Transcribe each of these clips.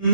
الله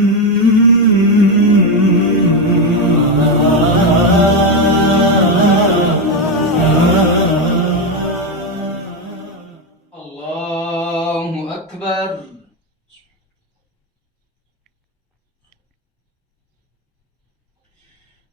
أكبر.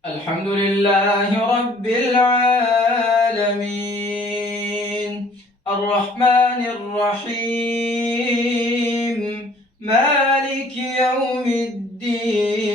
الحمد لله رب العالمين الرحمن الرحيم مالك يوم الدين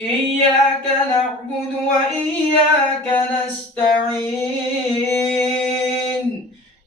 إياك نعبد وإياك نستعين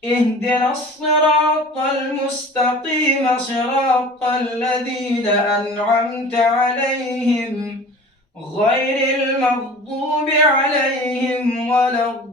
اهدنا الصراط المستقيم صراط الذين أنعمت عليهم غير المغضوب عليهم ولا الضالين.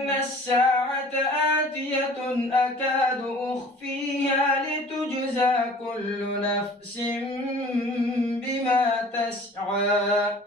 إن الساعة آتية أكاد أخفيها لتجزى كل نفس بما تسعى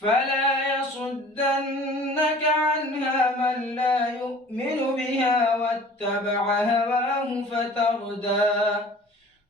فلا يصدنك عنها من لا يؤمن بها واتبع هواه فتردى.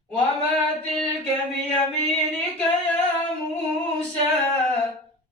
وما تلك بيمينك يا موسى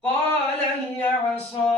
قال هي عصاي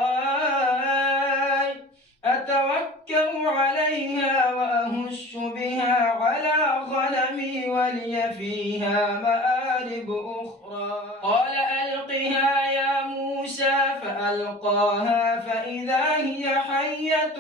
أتوكل عليها وأهش بها على غنمي ولي فيها مآرب أخرى قال ألقها يا موسى فألقاها فإذا هي حية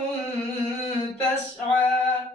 تسعى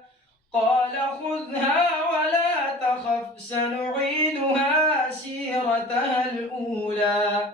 قال خذها ولا تخف سنعيدها سيرتها الأولى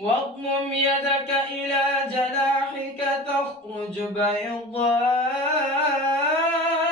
واضمم يدك إلى جناحك تخرج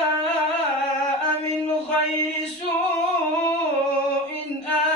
بيضاء من غير سوء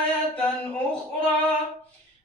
آية أخرى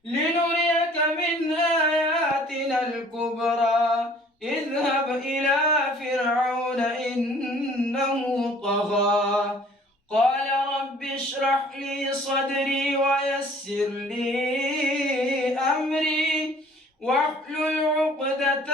لنريك من آياتنا الكبرى اذهب إلى فرعون إنه طغى قال رب اشرح لي صدري ويسر لي أمري واحلل عقدة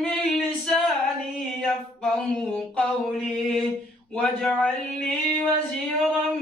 من لساني يفقه قولي واجعل لي وزيرا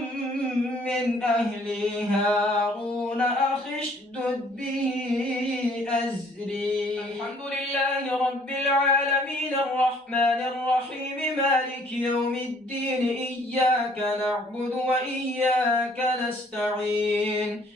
من أهلي هارون أخي اشدد به أزري. الحمد لله رب العالمين الرحمن الرحيم مالك يوم الدين إياك نعبد وإياك نستعين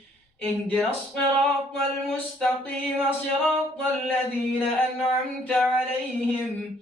اهدنا الصراط المستقيم صراط الذين أنعمت عليهم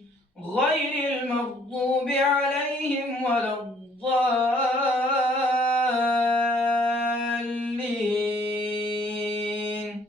غير المغضوب عليهم ولا الضالين.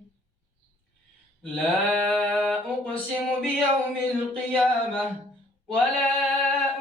لا أقسم بيوم القيامة ولا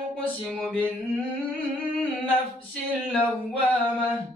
أقسم بالنفس اللوامة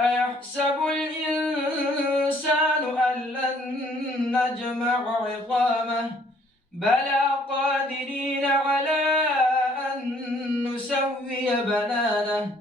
أيحسب الإنسان أن لن نجمع عظامه بلى قادرين على أن نسوي بنانه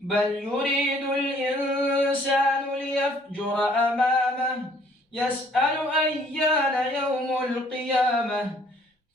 بل يريد الإنسان ليفجر أمامه يسأل أيان يوم القيامة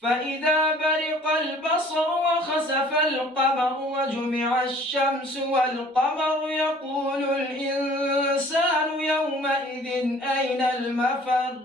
فإذا برق البصر وخسف القمر وجمع الشمس والقمر يقول الإنسان يومئذ أين المفر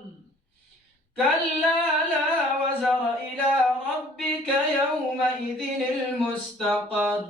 كلا لا وزر إلى ربك يومئذ المستقر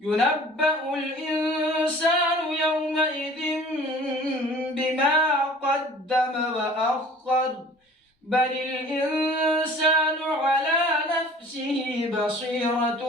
ينبأ الإنسان يومئذ بما قدم وأخر بل الإنسان على نفسه بصيرة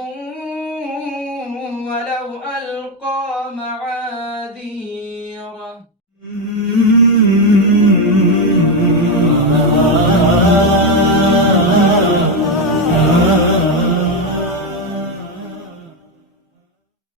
ولو ألقى معاذيره.